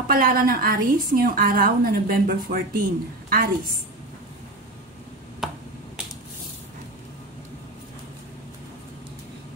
Kapalaran ng Aries ngayong araw na November 14. Aries.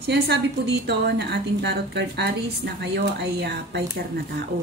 Sinasabi po dito ng ating tarot card Aries na kayo ay fighter na tao.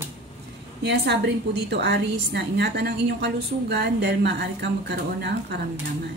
Sinasabi rin po dito Aries na ingatan ang inyong kalusugan dahil maaari kang magkaroon ng karamdaman.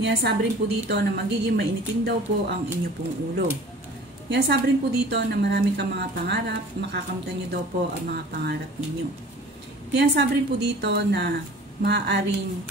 Sinasabi rin po dito na magiging mainitin daw po ang inyong pong ulo. Sinasabi rin po dito na marami kang mga pangarap, makakamtan nyo daw po ang mga pangarap ninyo. Sinasabi rin po dito na maaaring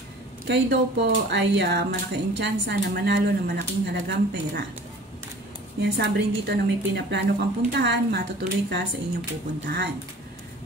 kayo daw po ay malaking tsansa na manalo ng malaking halagang pera. Sinasabi rin dito na may pinaplano kang puntahan, matutuloy ka sa inyong pupuntahan.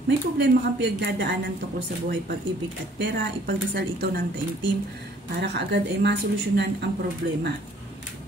May problema kang pinagdadaanan tungkol sa buhay, pag-ibig at pera, ipagdasal ito ng taimtim para kaagad ay masolusyonan ang problema.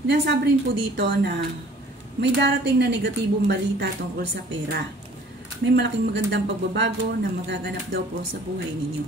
Sinasabi rin po dito na may darating na negatibong balita tungkol sa pera. May malaking magandang pagbabago na magaganap daw po sa buhay ninyo.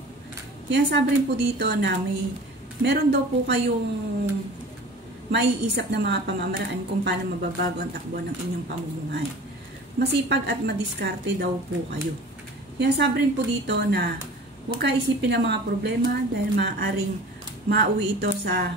Sinasabi rin po dito na meron daw po kayong maiisip na mga pamamaraan kung paano mababago ang takbo ng inyong pamumuhay. Masipag at madiskarte daw po kayo. Sinasabi rin po dito na huwag ka isipin ang mga problema dahil maaaring mauwi ito sa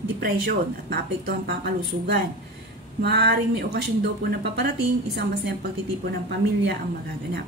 depression at maapektuhan pa ang kalusugan. Maaaring may okasyon daw po na paparating, isang masayang pagtitipon ng pamilya ang magaganap.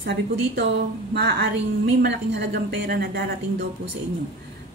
Sabi po dito, maaaring may malaking halagang pera na darating daw po sa inyo.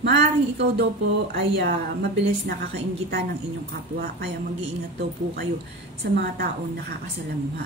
Maaaring ikaw daw po ay mabilis nakakainggitan ng inyong kapwa, kaya mag-iingat daw po kayo sa mga taong nakakasalamuha.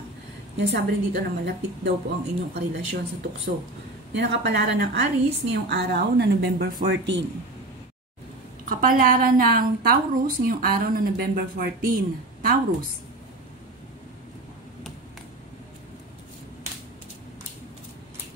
Yan sabi rin dito na malapit daw po ang inyong karelasyon sa tukso. Yan ang kapalaran ng Aries ngayong araw na November 14. Kapalaran ng Taurus ngayong araw na November 14. Taurus.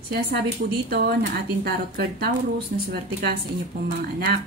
Sinasabi po dito na ating tarot card Taurus na swerte ka sa inyo pong mga anak.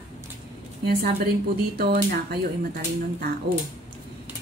Sinasabi rin po dito na kayo ay matalinong tao.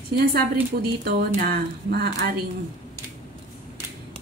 Sinasabi rin po dito na maaaring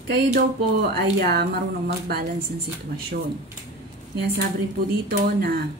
kayo daw po ay marunong mag-balance ng sitwasyon. Sinasabi rin po dito na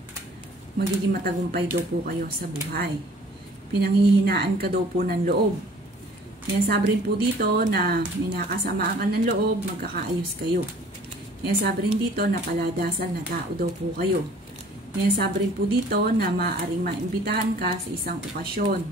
magiging matagumpay daw po kayo sa buhay. Pinanghihinaan ka daw po ng loob. Sinasabi rin po dito na may nakasamaan ka ng loob, magkakaayos kayo. Sinasabi rin dito na paladasal na tao daw po kayo. Sinasabi rin po dito na maaaring maimbitahan ka sa isang okasyon.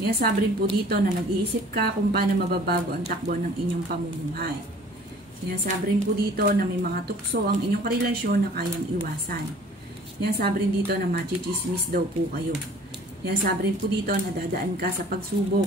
Sinasabi rin po dito na nag-iisip ka kung paano mababago ang takbo ng inyong pamumuhay. Sinasabi rin po dito na may mga tukso ang inyong karelasyon na kayang iwasan. Sinasabi rin dito na machichismis daw po kayo. Sinasabi rin po dito na dadaan ka sa pagsubok.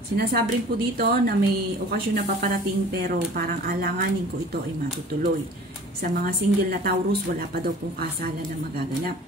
Sinasabi rin po dito na may okasyon na paparating pero parang alanganin ko ito ay matutuloy. Sa mga single na Taurus, wala pa daw pong kasalan na magaganap.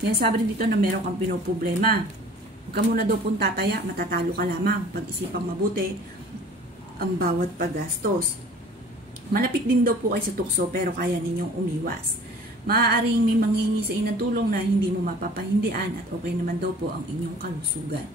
Sinasabi rin dito na meron kang pinoproblema. Huwag ka muna daw pong tataya, matatalo ka lamang. Pag-isipang mabuti ang bawat paggastos. Malapit din daw po kayo sa tukso pero kaya ninyong umiwas. Maaaring may manghingi sa inyo ng tulong na hindi mo mapapahindian at okay naman daw po ang inyong kalusugan.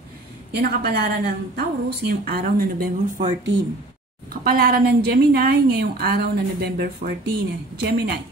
Yan ang kapalaran ng Taurus ngayong araw na November 14. Kapalaran ng Gemini ngayong araw na November 14. Gemini.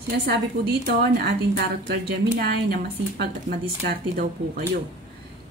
Sinasabi po dito na ating tarot card Gemini na masipag at madiskarte daw po kayo.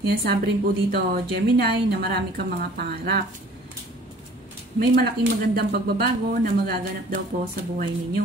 Sinasabi rin po dito Gemini na marami kang mga pangarap. May malaking magandang pagbabago na magaganap daw po sa buhay ninyo.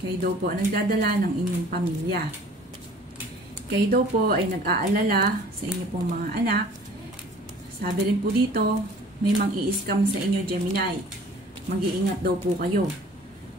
Kayo daw po ang nagdadala ng inyong pamilya. Kayo daw po ay nag-aalala sa inyong pong mga anak. Sabi rin po dito, may mang-i-scam sa inyo Gemini. Mag-iingat daw po kayo.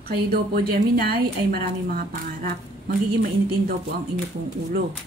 Kayo daw po Gemini ay maraming mga pangarap. Magiging mainitin daw po ang inyong pong ulo.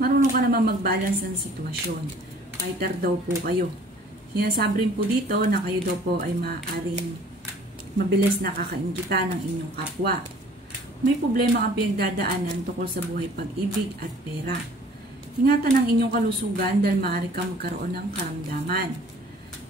Marunong ka naman mag-balance ng sitwasyon. Fighter daw po kayo. Sinasabi rin po dito na kayo daw po ay maaaring mabilis nakakaingita ng inyong kapwa. May problema ang pinagdadaanan tungkol sa buhay, pag-ibig at pera. Ingatan ang inyong kalusugan dahil maaari kang magkaroon ng karamdaman.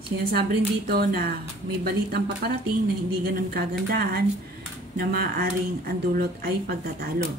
Sinasabi rin dito na may balitang paparating na hindi ganun kagandahan na maaaring ang dulot ay pagtatalo.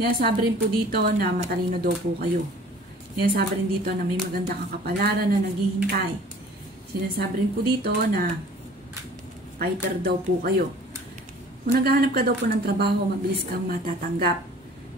Sinasabi rin po dito na matalino daw po kayo. Sinasabi rin dito na may maganda kang kapalaran na naghihintay. Sinasabi rin po dito na fighter daw po kayo. Kung naghahanap ka daw po ng trabaho, mabilis kang matatanggap.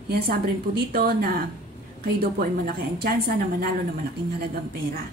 Sinasabi rin po dito na Kayo daw po ay malaki ang tsansa na manalo ng malaking halagang pera.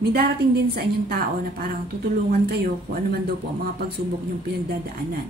May darating din sa inyong tao na parang tutulungan kayo kung ano man daw po ang mga pagsubok niyong pinagdadaanan.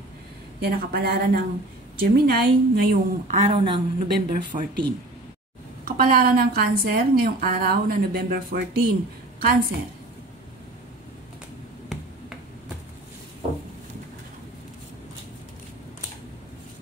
Yan ang kapalaran ng Gemini ngayong araw ng November 14. Kapalaran ng Cancer ngayong araw ng November 14. Cancer.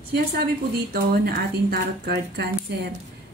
Sinasabi po dito na ating tarot card Cancer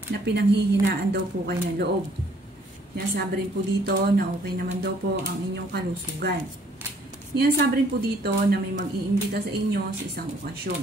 na pinanghihinaan daw po kayo ng loob. Sinasabi rin po dito na okay naman daw po ang inyong kalusugan. Sinasabi rin po dito na may mag-iimbita sa inyo sa isang okasyon.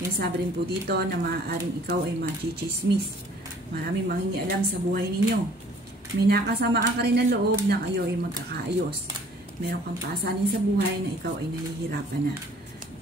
Sinasabi rin po dito na maaaring ikaw ay machichismis. Maraming mangingialam sa buhay ninyo. May nakasamaan ka rin ng loob na kayo ay magkakaayos. Meron kang paasanin sa buhay na ikaw ay nahihirapan na.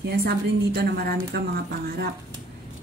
Sinasabi rin dito na marami kang mga pangarap.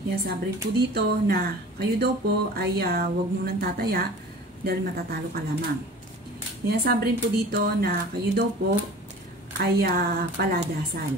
Sinasabi rin po dito na kayo daw po ay huwag munang tataya dahil matatalo ka lamang. Sinasabi rin po dito na kayo daw po ay paladasal.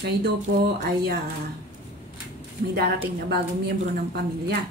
Kayo daw po ay may darating na bagong miyembro ng pamilya.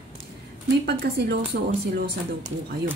May pagkasiloso o silosa daw po kayo.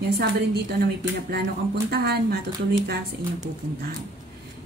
Sinasabi rin dito na may pinaplano kang puntahan, matutuloy ka sa inyong pupuntahan.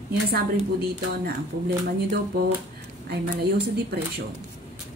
Sinasabi rin po dito na ang problema nyo daw po ay malayo sa depression.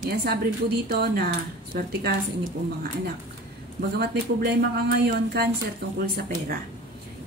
Sinasabi rin po dito na swerte ka sa inyong pong mga anak. Bagamat may problema ka ngayon, Cancer, tungkol sa pera.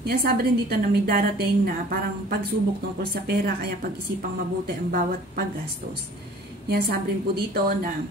Sinasabi rin dito na may darating na parang pagsubok tungkol sa pera, kaya pag-isipang mabuti ang bawat paggastos. Sinasabi rin po dito na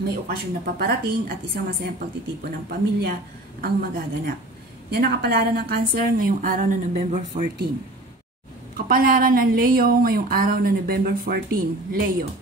may okasyon na paparating at isang masayang pagtitipon ng pamilya ang magaganap. Yan ang kapalaran ng Cancer ngayong araw na November 14. Kapalaran ng Leo ngayong araw na November 14. Leo.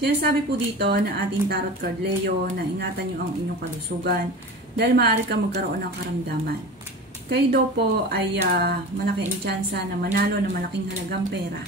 Sinasabi po dito na ating tarot card Leo na ingatan nyo ang inyong kalusugan dahil maaari ka magkaroon ng karamdaman. Kayo daw po ay malaki ang tsansa na manalo ng malaking halagang pera.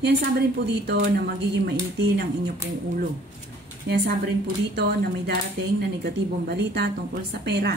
Sinasabi rin po dito na magiging mainitin ang inyong pong ulo. Sinasabi rin po dito na may darating na negatibong balita tungkol sa pera.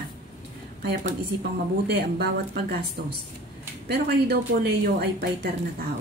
Kaya pag-isipang mabuti ang bawat paggastos. Pero kayo daw po Leo ay fighter na tao.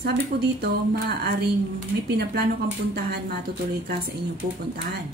Sabi po dito, maaaring may pinaplano kang puntahan, matutuloy ka sa inyong pupuntahan.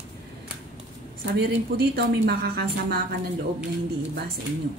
Sabi rin po dito, may makakasama ka ng loob na hindi iba sa inyo.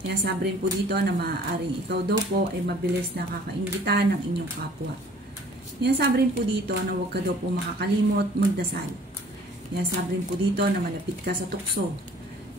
Kaya sabi rin po dito na maaaring ikaw daw po ay mabilis na kakaingitan ng inyong kapwa. Kaya sabi rin po dito na huwag ka daw po makakalimot magdasal. Kaya sabi rin po dito na malapit ka sa tukso.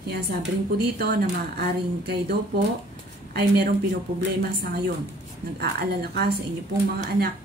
Kaya sabi rin po dito na maaaring kayo daw po ay merong pinoproblema sa ngayon. Nag-aalala ka sa inyo pong mga anak.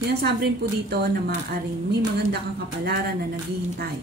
Sinasabi rin po dito na maaaring may maganda kang kapalaran na naghihintay.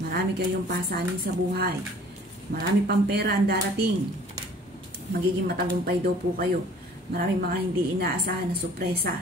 Marami kayong pasanin sa buhay. Marami pang pera ang darating. Magiging matagumpay daw po kayo. Maraming mga hindi inaasahan na sorpresa.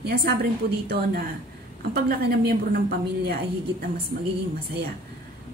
Sinasabi rin po dito na ang paglaki ng miyembro ng pamilya ay higit na mas magiging masaya.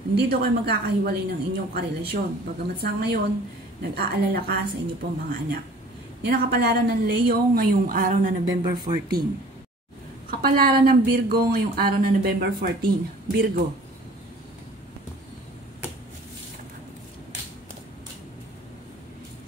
Hindi daw kayo magkakahiwalay ng inyong karelasyon. Bagamat sa ngayon, nag-aalala ka sa inyo pong mga anak. Yan ang kapalaran ng Leo ngayong araw na November 14. Kapalaran ng Virgo ngayong araw na November 14. Virgo.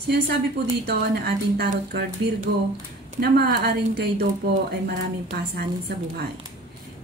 Sinasabi po dito na ating tarot card Virgo na maaaring kayo daw po ay maraming pasanin sa buhay.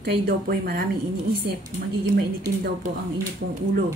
Kayo daw po ay maraming iniisip. Magiging mainitin daw po ang inyong pong ulo.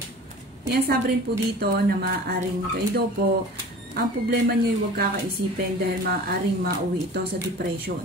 Sinasabi rin po dito na maaaring kayo daw po ang problema nyo ay huwag kakaisipin dahil maaaring mauwi ito sa depression.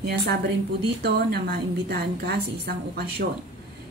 Sinasabi rin po dito na maimbitahan ka sa isang okasyon.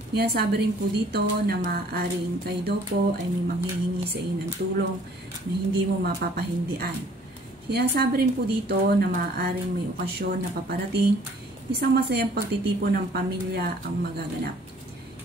Sinasabi rin po dito na maaaring kayo daw po ay may manghihingi sa iyo ng tulong na hindi mo mapapahindian. Sinasabi rin po dito na maaaring may okasyon na paparating, isang masayang pagtitipon ng pamilya ang magaganap.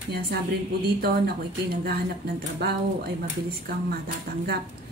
Sinasabi rin po dito na kung ikay naghahanap ng trabaho ay mabilis kang matatanggap.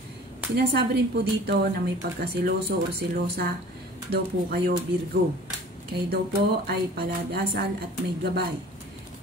Sinasabi rin po dito na may pagkasiloso o silosa daw po kayo Virgo. Kayo daw po ay paladasal at may gabay.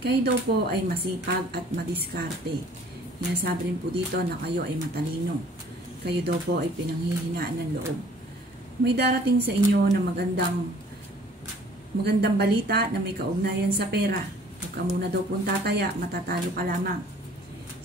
Kayo daw po ay masipag at madiskarte. Sinasabi rin po dito na kayo ay matalino. Kayo daw po ay pinanghihinaan ng loob. May darating sa inyo na magandang balita na may kaugnayan sa pera. Huwag ka muna daw pong tataya, matatalo ka lamang.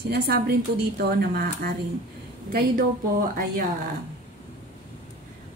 Sinasabi rin po dito na maaaring kayo daw po ay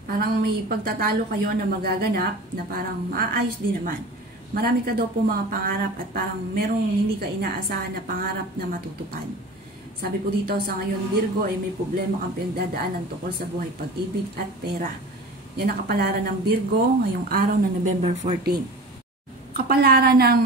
parang may pagtatalo kayo na magaganap na parang maayos din naman. Marami ka daw po mga pangarap at parang merong hindi ka inaasahan na pangarap na matutupad. Sabi po dito sa ngayon Virgo ay may problema kang pinagdadaanan tungkol sa buhay, pag-ibig at pera. Yan ang kapalaran ng Virgo ngayong araw na November 14. Kapalaran ng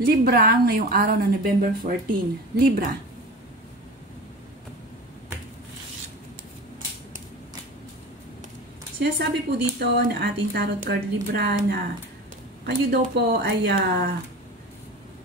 Libra ngayong araw na November 14. Libra. Sinasabi po dito na ating tarot card Libra na kayo daw po ay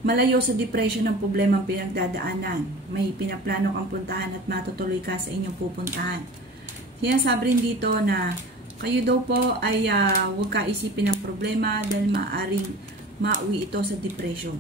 malayo sa depression ng problema ang pinagdadaanan. May pinaplano kang puntahan at matutuloy ka sa inyong pupuntahan. Sinasabi rin dito na kayo daw po ay huwag ka isipin ng problema dahil maaring mauwi ito sa depression.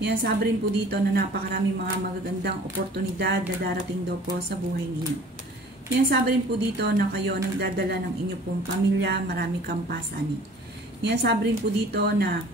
Sinasabi rin po dito na napakaraming mga magagandang oportunidad na darating daw po sa buhay ninyo. Sinasabi rin po dito na kayo nagdadala ng inyong pong pamilya, marami kang pasanin. Sinasabi rin po dito na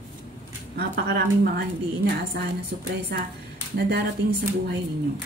napakaraming mga hindi inaasahan na sorpresa na darating sa buhay ninyo.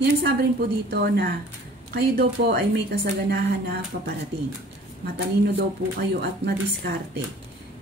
Sinasabi rin po dito na kayo daw po ay may kasaganahan na paparating. Matalino daw po kayo at madiskarte.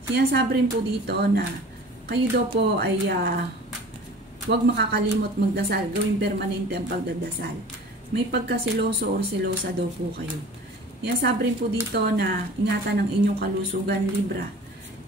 Sinasabi rin po dito na kayo daw po ay huwag makakalimot magdasal, gawing permanente ang pagdadasal. May pagkaseloso o selosa daw po kayo. Sinasabi rin po dito na ingatan ng inyong kalusugan, Libra.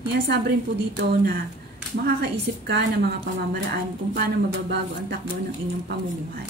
Sinasabi rin po dito na makakaisip ka ng mga pamamaraan kung paano mababago ang takbo ng inyong pamumuhay.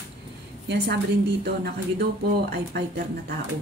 Sinasabi rin dito na kayo daw po ay fighter na tao.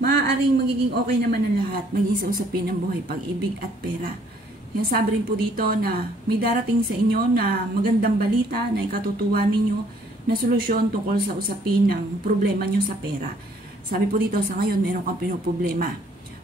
Maaaring magiging okay naman ang lahat, maging sa usapin ng buhay, pag-ibig at pera. Sinasabi rin po dito na may darating sa inyo na magandang balita na ikatutuwa ninyo na solusyon tungkol sa usapin ng problema nyo sa pera. Sabi po dito sa ngayon, meron kang pinoproblema.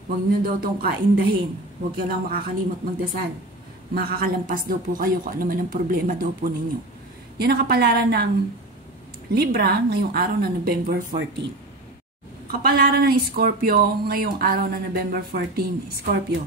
Huwag nyo daw itong kaindahin. Huwag ka lang makakalimot magdasal. Makakalampas daw po kayo kung ano man ang problema daw po ninyo. Yan ang kapalaran ng Libra ngayong araw na November 14. Kapalaran ng Scorpio ngayong araw na November 14. Scorpio.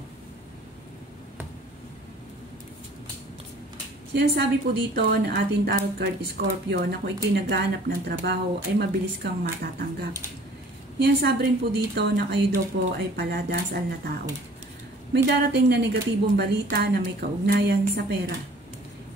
Sinasabi po dito ng ating tarot card Scorpio na kung ikay naghahanap ng trabaho ay mabilis kang matatanggap. Sinasabi rin po dito na kayo daw po ay paladasal na tao. May darating na negatibong balita na may kaugnayan sa pera.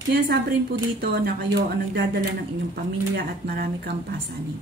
Sinasabi rin po dito na kayo ang nagdadala ng inyong pamilya at marami kang pasanin.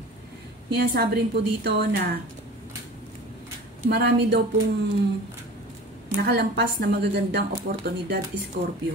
Sinasabi rin po dito na marami daw pong nakalampas na magagandang oportunidad Scorpio.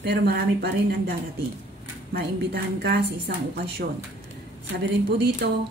Pero marami pa rin ang darating. Maimbitahan ka sa isang okasyon. Sabi rin po dito,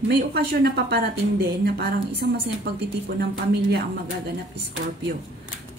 may okasyon na paparating din na parang isang masayang pagtitipon ng pamilya ang magaganap Scorpio.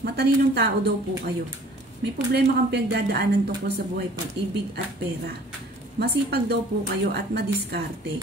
Matalinong tao daw po kayo. May problema kang pinagdadaanan tungkol sa buhay, pag-ibig at pera. Masipag daw po kayo at madiskarte.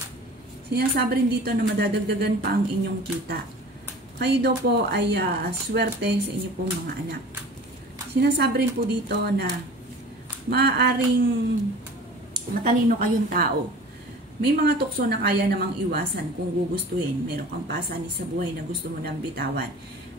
Sinasabi rin dito na madadagdagan pa ang inyong kita. Kayo daw po ay swerte sa inyong pong mga anak. Sinasabi rin po dito na maaaring matalino kayong tao. May mga tukso na kaya namang iwasan kung gugustuhin. Meron kang pasanin sa buhay na gusto mo nang bitawan.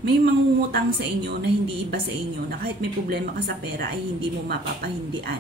May mangungutang sa inyo na hindi iba sa inyo na kahit may problema ka sa pera ay hindi mo mapapahindian.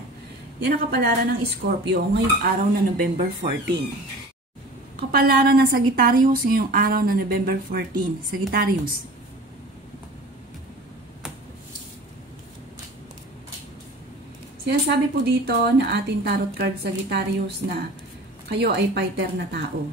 Yan ang kapalaran ng Scorpio ngayong araw na November 14. Kapalaran ng Sagittarius ngayong araw na November 14. Sagittarius. Sinasabi po dito na ating tarot card Sagittarius na kayo ay fighter na tao.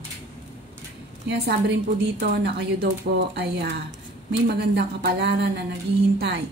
Sinasabi rin po dito na kayo daw po ay may magandang kapalaran na naghihintay.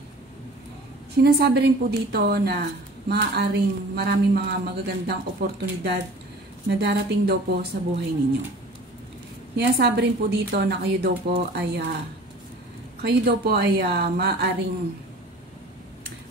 Sinasabi rin po dito na maaaring maraming mga magagandang oportunidad na darating daw po sa buhay ninyo. Sinasabi rin po dito na kayo daw po ay maaaring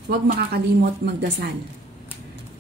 huwag makakalimot magdasal.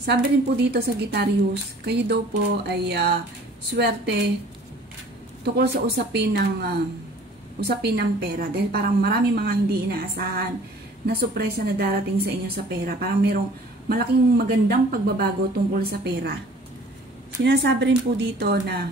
Sabi rin po dito sa Sagittarius, kayo daw po ay swerte tungkol sa usapin ng pera. Dahil parang marami mga hindi inaasahan na sorpresa na darating sa inyo sa pera. Parang merong malaking magandang pagbabago tungkol sa pera. Sinasabi rin po dito na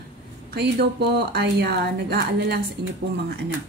kayo daw po ay nag-aalala sa inyo pong mga anak.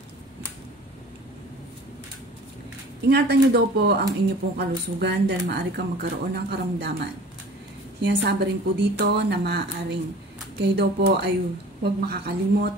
Ingatan nyo daw po ang inyo pong kalusugan dahil maaari kang magkaroon ng karamdaman. Sinasabi rin po dito na maaaring kayo daw po ay huwag makakalimot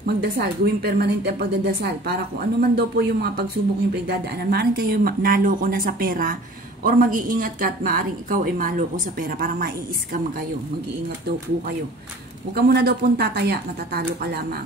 magdasal, gawing permanente ang pagdadasal para kung ano man daw po yung mga pagsubok yung pinagdadaanan, maaaring kayo naloko na sa pera or mag-iingat ka at maaaring ikaw ay maloko sa pera para mai-scam kayo. Mag-iingat daw po kayo. Huwag ka muna daw pong tataya, matatalo ka lamang.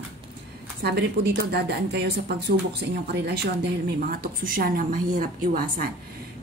Sabi rin po dito, dadaan kayo sa pagsubok sa inyong karelasyon dahil may mga tukso siya na mahirap iwasan.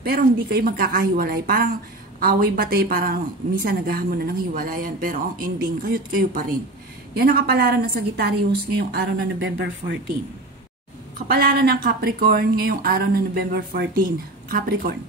Pero hindi kayo magkakahiwalay. Parang away batay, parang minsan naghahamon na ng hiwalayan. Pero ang ending, kayo't kayo pa rin. Yan ang kapalaran ng Sagittarius ngayong araw na November 14. Kapalaran ng Capricorn ngayong araw na November 14. Capricorn.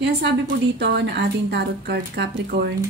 Sinasabi po dito na ating tarot card Capricorn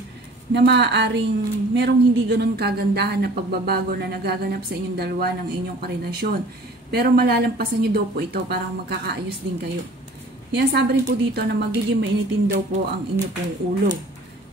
na maaaring merong hindi ganun kagandahan na pagbabago na nagaganap sa inyong dalawa ng inyong karelasyon. Pero malalampasan nyo daw po ito para magkakaayos din kayo. Sinasabi rin po dito na magiging mainitin daw po ang inyong pong ulo.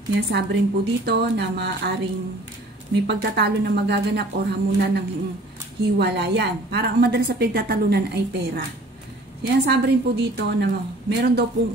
Sinasabi rin po dito na maaaring may pagtatalo na magaganap o hamunan ng hiwalayan. Parang ang madalas sa pagtatalunan ay pera. Sinasabi rin po dito na meron daw pong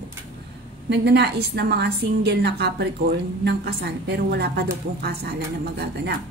nagnanais na mga single na Capricorn ng kasal pero wala pa daw pong kasalan na magaganap.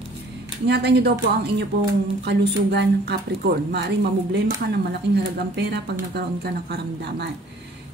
Ingatan nyo daw po ang inyo pong kalusugan ng Capricorn. Maaaring mamblema ka ng malaking halagang pera pag nagkaroon ka ng karamdaman.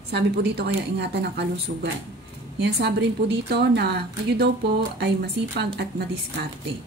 Sabi po dito kaya ingatan ang kalusugan. Yan sabi rin po dito na kayo daw po ay masipag at madiskarte.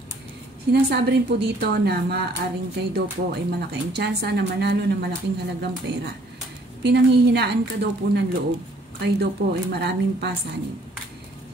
Sinasabi rin po dito na maaaring kayo daw po ay malaki ang tsansa na manalo ng malaking halagang pera. Pinanghihinaan ka daw po ng loob. Kayo daw po ay maraming pasanin.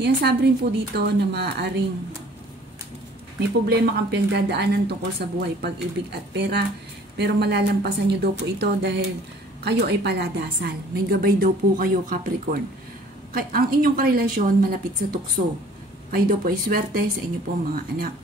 Yan sabi rin po dito na maaaring may problema kang pinagdadaanan tungkol sa buhay, pag-ibig at pera, pero malalampasan nyo daw po ito dahil kayo ay paladasal. May gabay daw po kayo Capricorn. Ang inyong karelasyon malapit sa tukso. Kayo daw po ay swerte sa inyo pong mga anak.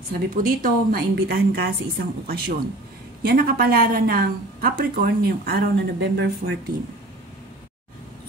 Sabi po dito, maimbitahan ka sa isang okasyon. Yan ang kapalaran ng Capricorn ngayong araw na November 14.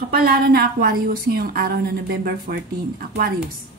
Kapalaran na Aquarius ngayong araw na November 14. Aquarius.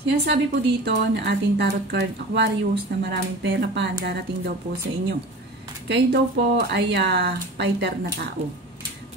Sinasabi po dito na ating tarot card Aquarius na maraming pera pa ang darating daw po sa inyo. Kayo daw po ay fighter na tao.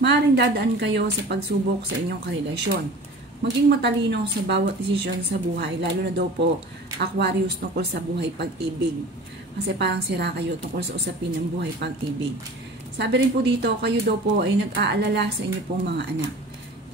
Maaaring dadaan kayo sa pagsubok sa inyong karelasyon. Maging matalino sa bawat desisyon sa buhay, lalo na daw po Aquarius tungkol sa buhay pag-ibig. Kasi parang sira kayo tungkol sa usapin ng buhay pag-ibig. Sabi rin po dito, kayo daw po ay nag-aalala sa inyo pong mga anak.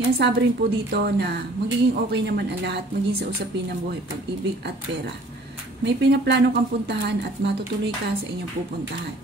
Yan sabi rin po dito na magiging okay naman ang lahat, maging sa usapin ng buhay pag-ibig at pera. May pinaplano kang puntahan at matutuloy ka sa inyong pupuntahan.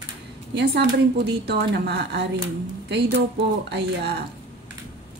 Yan sabi rin po dito na maaaring kayo daw po ay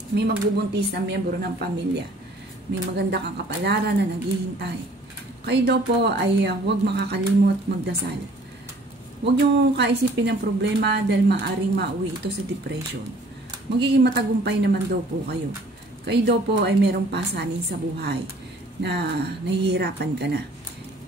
may magbubuntis na miyembro ng pamilya. May maganda kang kapalaran na naghihintay. Kayo daw po ay huwag makakalimot magdasal. Huwag nyo kaisipin ng problema dahil maaaring mauwi ito sa depression. Magiging matagumpay naman daw po kayo. Kayo daw po ay merong pasanin sa buhay na nahihirapan ka na.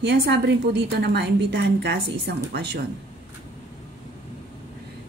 Yan sabi rin po dito na maimbitahan ka sa isang okasyon.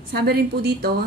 Sabi rin po dito,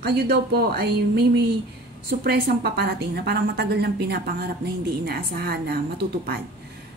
kayo daw po ay may supresang paparating na parang matagal nang pinapangarap na hindi inaasahan na matutupad.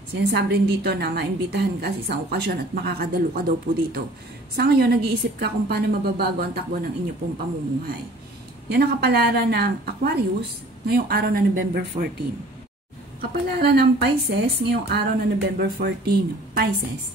Sinasabi rin dito na maimbitahan ka sa isang okasyon at makakadalo ka daw po dito. Sa ngayon, nag-iisip ka kung paano mababago ang takbo ng inyo pong pamumuhay. Yan ang kapalaran ng Aquarius ngayong araw na November 14. Kapalaran ng Pisces ngayong araw na November 14. Pisces.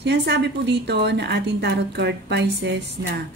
Sinasabi po dito na ating tarot card Pisces na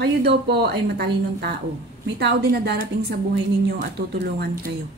kayo daw po ay matalinong tao. May tao din na darating sa buhay ninyo at tutulungan kayo.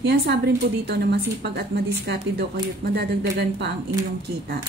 Yan sabi rin po dito na masipag at madiskarte daw kayo at madadagdagan pa ang inyong kita.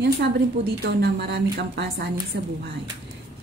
Yan sabi rin po dito na marami kang pasanin sa buhay.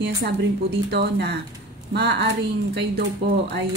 Yan sabi rin po dito na maaaring kayo daw po ay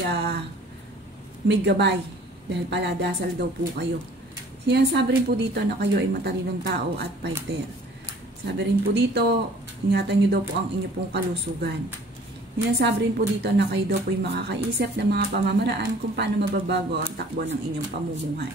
may gabay dahil paladasal daw po kayo. Yan sabi rin po dito na kayo ay matalinong tao at fighter. Sabi rin po dito, ingatan nyo daw po ang inyo pong kalusugan. Sinasabi rin po dito na kayo daw po ay makakaisip ng mga pamamaraan kung paano mababago ang takbo ng inyong pamumuhay.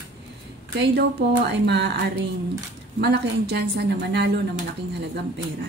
Kayo daw po ay maaaring malaki ang tsansa na manalo ng malaking halagang pera.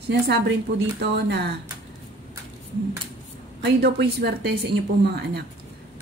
Sinasabi rin po dito na kayo daw po ay swerte sa inyong pong mga anak.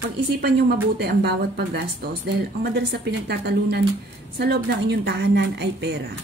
Pag-isipan nyo mabuti ang bawat paggastos dahil ang madalas sa pinagtatalunan sa loob ng inyong tahanan ay pera.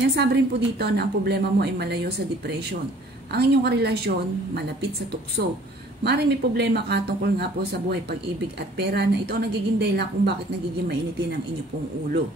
Yan, sabi rin po dito na ang problema mo ay malayo sa depression. Ang inyong karelasyon malapit sa tukso. Maring may problema ka tungkol nga po sa buhay, pag-ibig at pera na ito ang nagiging dahilan kung bakit nagiging mainitin ang inyong pong ulo.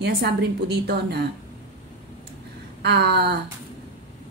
Yan, sabi rin po dito na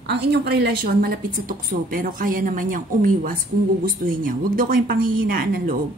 ang inyong karelasyon malapit sa tukso pero kaya naman niyang umiwas kung gugustuhin niya. Huwag daw kayong panghihinaan ng loob.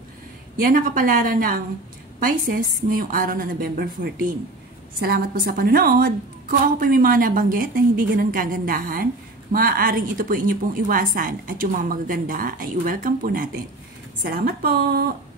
Yan ang kapalaran ng Pisces ngayong araw na November 14. Salamat po sa panonood. Kung ako po may mga nabanggit na hindi ganun kagandahan, maaaring ito po inyo pong iwasan at yung mga magaganda ay i-welcome po natin. Salamat po!